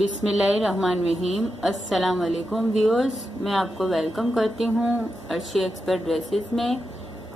बिस्मिल्लाहिर्रहमानिर्रहीम। अस्सलाम वालेकुम व्यूअर्स, मैं आपको वेलकम करती हूँ अर्शी एक्सपर्ट ड्रेसेस में।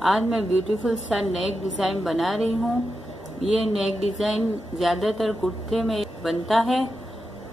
आज मैं ब्यूटीफुल सा नेक डिज़ाइन बना रही हूँ। ये नेक डिज़ाइन ज़्यादातर कुर्ते में बनता है,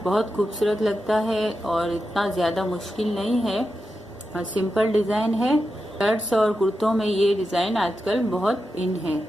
बहुत खूबसूरत लगता है और इतना ज़्यादा मुश्किल नहीं है। सिंपल डिज़ाइन है। शर्ट्स और कुर्तों में ये डिज़ाइन आजकल बहुत इन है।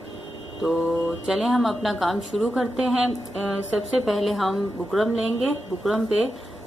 तो चलें हम अपना काम शुरू करते हैं। सबसे पहले हम बुकरम लेंगे। बुकरम पे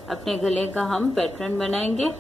अपने गले का हम पैटर्न बनाएंगे।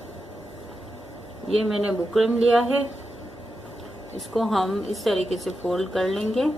ये मैंने बुकरम लिया है, इसको हम इस तरीके से फोल्ड कर लेंगे।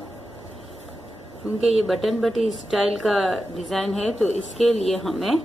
क्योंकि ये बटन बटी स्टाइल का डिज़ाइन है तो इसके लिए हमें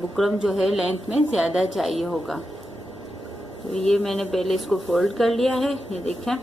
बुकरम जो है लेंथ में ज़्यादा चाहिए होगा। तो ये मैंने पहले इसको फोल्ड कर लिया है। ये देखें,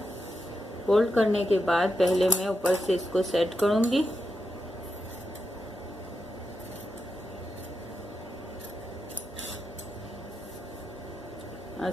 फोल्ड करने के बाद पहले मैं ऊपर से इसको सेट करूंगी।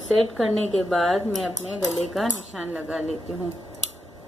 सेट करने के बाद मैं अपने गले का निशान लगा लेती हूँ।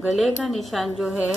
गले का निशान जो है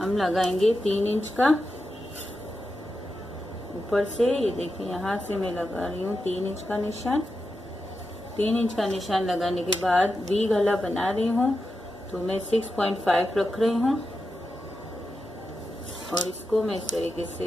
हम लगाएंगे 3 इंच का। ऊपर से ये देखिए, यहाँ से मैं लगा रही हूँ 3 इंच का निशान। 3 इंच का निशान लगाने के बाद वी गला बना रही हूँ तो मैं 6.5 रख रही हूँ और इसको मैं इस तरीके से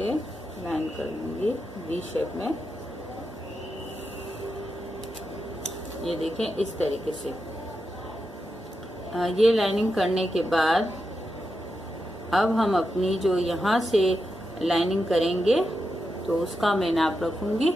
लाइन कर लूंगी वी शेप में। ये देखें, इस तरीके से। ये लाइनिंग करने के बाद अब हम अपनी जो यहाँ से लाइनिंग करेंगे तो उसका मैं नाप रखूंगी।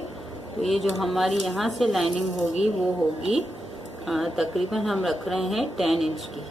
तो ये जो हमारी यहाँ से लाइनिंग होगी वो होगी तकरीबन हम रख रहे हैं 10 इंच की।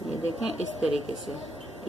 ये देखें, इस तरीके से।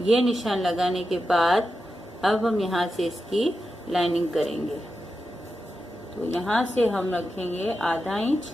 ये निशान लगाने के बाद अब हम यहाँ से इसकी लाइनिंग करेंगे। तो यहाँ से हम रखेंगे आधा इंच।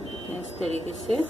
देखें, इस तरीके से।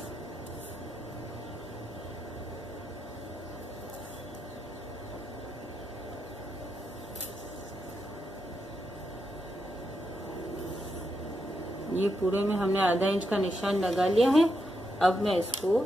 ये पूरे में हमने आधा इंच का निशान लगा लिया है। अब मैं इसको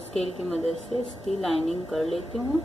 स्केल की मदद से इसकी लाइनिंग कर लेती हूँ।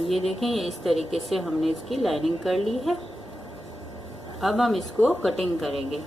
ये देखें, ये इस तरीके से हमने इसकी लाइनिंग कर ली है। अब हम इसको कटिंग करेंगे।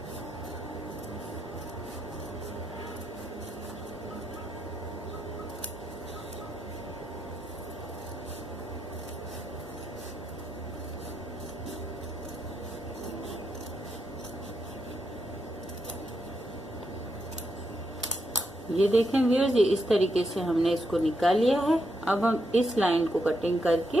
ये देखें व्यूअर्स, ये इस तरीके से हमने इसको निकाल लिया है। अब हम इस लाइन को कटिंग करके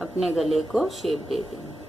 अपने गले को शेप दे देंगे।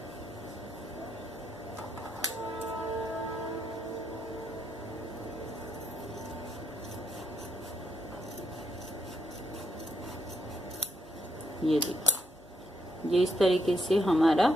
ये देखिए, ये इस तरीके से हमारा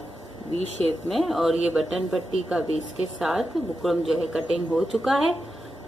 वी शेप में और ये बटन पट्टी का भी इसके साथ बुकरम जो है कटिंग हो चुका है।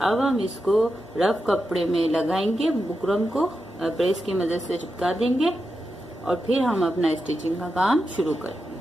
अब हम इसको रफ कपड़े में लगाएंगे, बुकरम को प्रेस की मदद से चिपका देंगे और फिर हम अपना स्टिचिंग का काम शुरू करेंगे।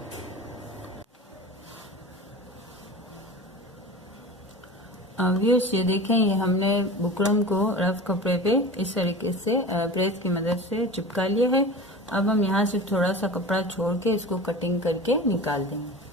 व्यूअर्स, ये देखें, ये हमने बुकरम को रफ कपड़े पे इस तरीके से प्रेस की मदद से चिपका लिया है। अब हम यहाँ से थोड़ा सा कपड़ा छोड़ के इसको कटिंग करके निकाल देंगे।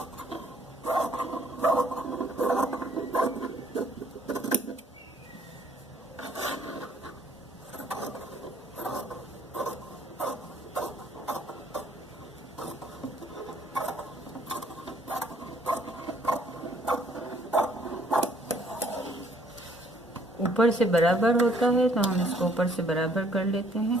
ऊपर से बराबर होता है तो हम इसको ऊपर से बराबर कर लेते हैं।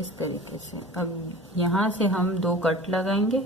इस तरीके से। अब यहाँ से हम 2 कट लगाएंगे।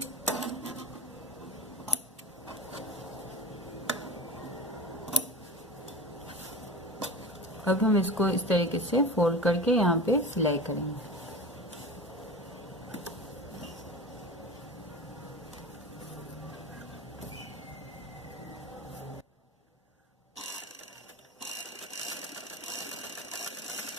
अब हम इसको इस तरीके से फोल्ड करके यहाँ पे सिलाई करेंगे।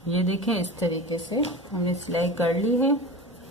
ये देखें, इस तरीके से हमने सिलाई कर ली है।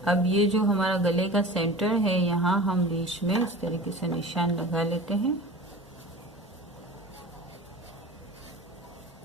अब ये जो हमारा गले का सेंटर है, यहाँ हम बीच में इस तरीके से निशान लगा लेते हैं।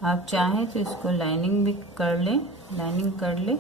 आप चाहें तो इसको लाइनिंग भी कर लें, लाइनिंग कर लें।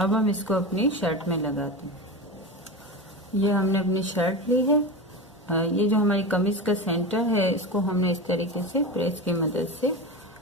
अब हम इसको अपनी शर्ट में लगाते हैं। ये हमने अपनी शर्ट ली है। ये जो हमारी कमीज का सेंटर है, इसको हमने इस तरीके से प्रेस की मदद से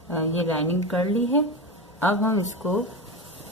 ये लाइनिंग कर ली है। अब हम इसको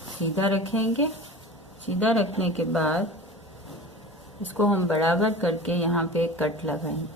सीधा रखेंगे। सीधा रखने के बाद इसको हम बराबर करके यहाँ पे एक कट लगाएंगे।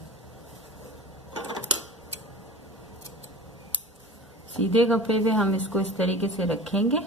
सीधे कपड़े पे हम इसको इस तरीके से रखेंगे,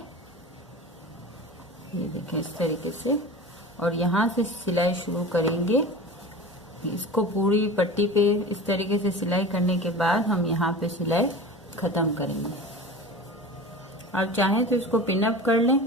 ये देखें इस तरीके से, और यहाँ से सिलाई शुरू करेंगे। इसको पूरी पट्टी पे इस तरीके से सिलाई करने के बाद हम यहाँ पे सिलाई खत्म करेंगे। आप चाहें तो इसको पिन अप कर लें।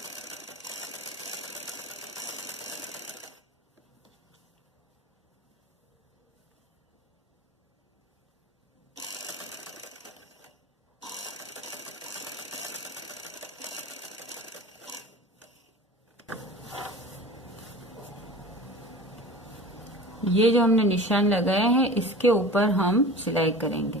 ये जो हमने निशान लगाया है, इसके ऊपर हम सिलाई करेंगे।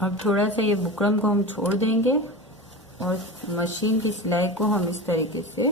अब थोड़ा सा ये बुकरम को हम छोड़ देंगे और मशीन की सिलाई को हम इस तरीके से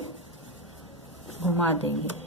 घुमा देंगे।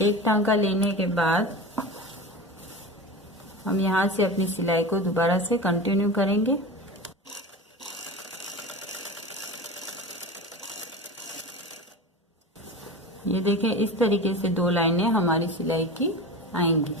एक टांका लेने के बाद हम यहाँ से अपनी सिलाई को दोबारा से कंटिन्यू करेंगे। ये देखें, इस तरीके से 2 लाइनें हमारी सिलाई की आएंगी।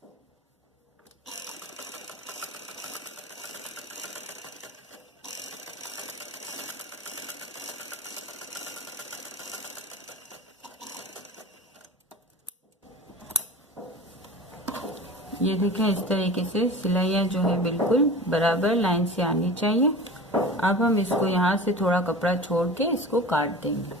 ये देखें, इस तरीके से सिलाइयाँ जो है बिल्कुल बराबर लाइन से आनी चाहिए। अब हम इसको यहाँ से थोड़ा कपड़ा छोड़ के इसको काट देंगे।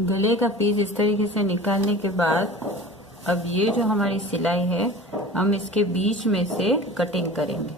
गले का पीस इस तरीके से निकालने के बाद अब ये जो हमारी सिलाई है, हम इसके बीच में से कटिंग करेंगे।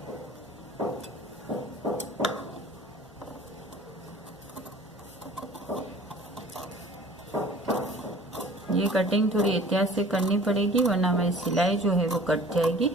ये कटिंग थोड़ी एहतियात से करनी पड़ेगी, वरना हमारी सिलाई जो है वो कट जाएगी।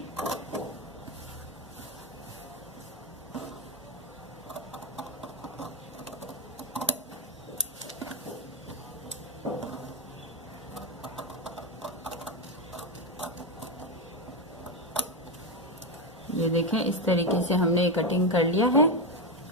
ये देखें, इस तरीके से हमने ये कटिंग कर लिया है।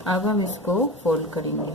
अब हम इसको फोल्ड करेंगे।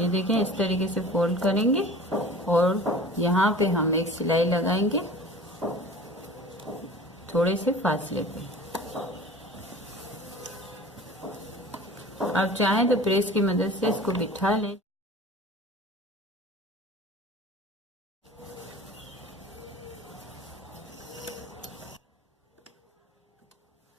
ये देखें, इस तरीके से फोल्ड करेंगे और यहाँ पे हम एक सिलाई लगाएंगे थोड़े से फासले पे। आप चाहें तो प्रेस की मदद से इसको बिठा लें।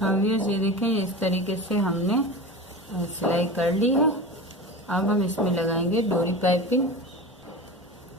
हम ये देखें, इस तरीके से हमने सिलाई कर ली है। अब हम इसमें लगाएंगे डोरी पाइपिंग।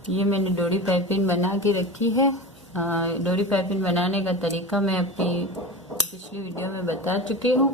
ये मैंने डोरी पाइपिंग बना के रखी है। डोरी पाइपिंग बनाने का तरीका मैं अपनी पिछली वीडियो में बता चुकी हूँ।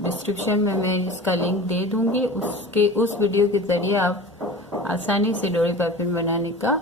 डिस्क्रिप्शन में मैं इसका लिंक दे दूँगी। उस वीडियो के ज़रिए आप आसानी से डोरी पाइपिंग बनाने का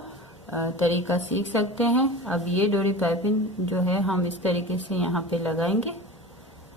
तरीका सीख सकते हैं। अब ये डोरी पाइपिंग जो है हम इस तरीके से यहाँ पे लगाएंगे,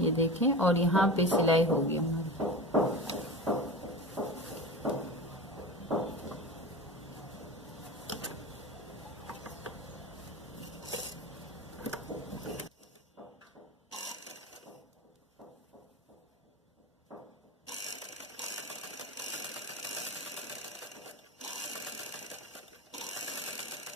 ये देखें, और यहाँ पे सिलाई होगी हमारी।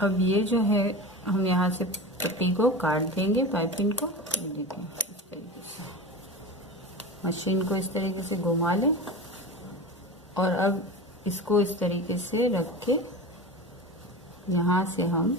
अब ये जो है हम यहाँ से पट्टी को काट देंगे, पाइपिंग को। देखिए इस तरीके से मशीन को इस तरीके से घुमा लें और अब इसको इस तरीके से रख के यहाँ से हम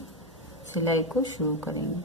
सिलाई को शुरू करेंगे।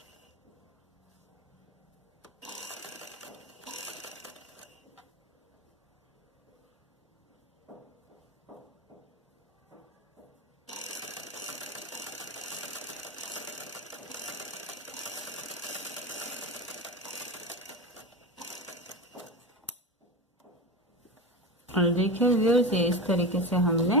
और देखिए व्यूअर्स, ये इस तरीके से हमने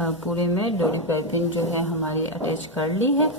पूरे में डोरी पाइपिंग जो है हमारी अटैच कर ली है।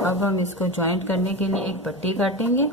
अब हम इसको जॉइंट करने के लिए एक पट्टी काटेंगे।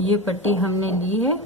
ये पट्टी हमने ली है,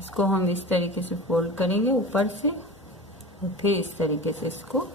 इसको हम इस तरीके से फोल्ड करेंगे ऊपर से और फिर इस तरीके से इसको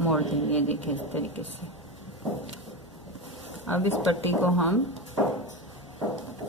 मोड़ देंगे। देखिए इस तरीके से। अब इस पट्टी को हम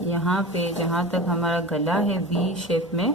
यहाँ पे जहाँ तक हमारा गला है वी शेप में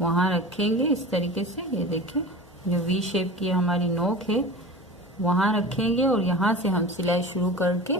वहाँ रखेंगे इस तरीके से। ये देखिए जो वी शेप की हमारी नोक है वहाँ रखेंगे और यहाँ से हम सिलाई शुरू करके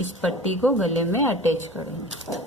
इस पट्टी को गले में अटैच करेंगे।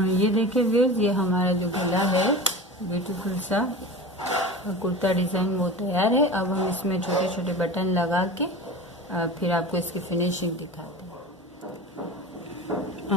ये देखिए व्यूअर्स, ये हमारा जो गला है ब्यूटीफुल सा कुर्ता डिज़ाइन वो तैयार है। अब हम इसमें छोटे छोटे बटन लगा के फिर आपको इसकी फिनिशिंग दिखाते हैं।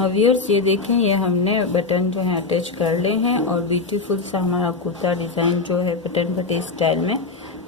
व्यूअर्स ये देखें, ये हमने बटन जो है अटैच कर ले हैं और ब्यूटीफुल सा हमारा कुर्ता डिज़ाइन जो है बटन बटे स्टाइल में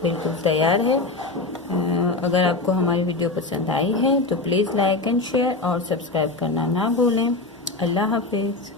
बिल्कुल तैयार है। अगर आपको हमारी वीडियो पसंद आई है तो प्लीज़ लाइक एंड शेयर और सब्सक्राइब करना ना भूलें। अल्लाह हाफिज़।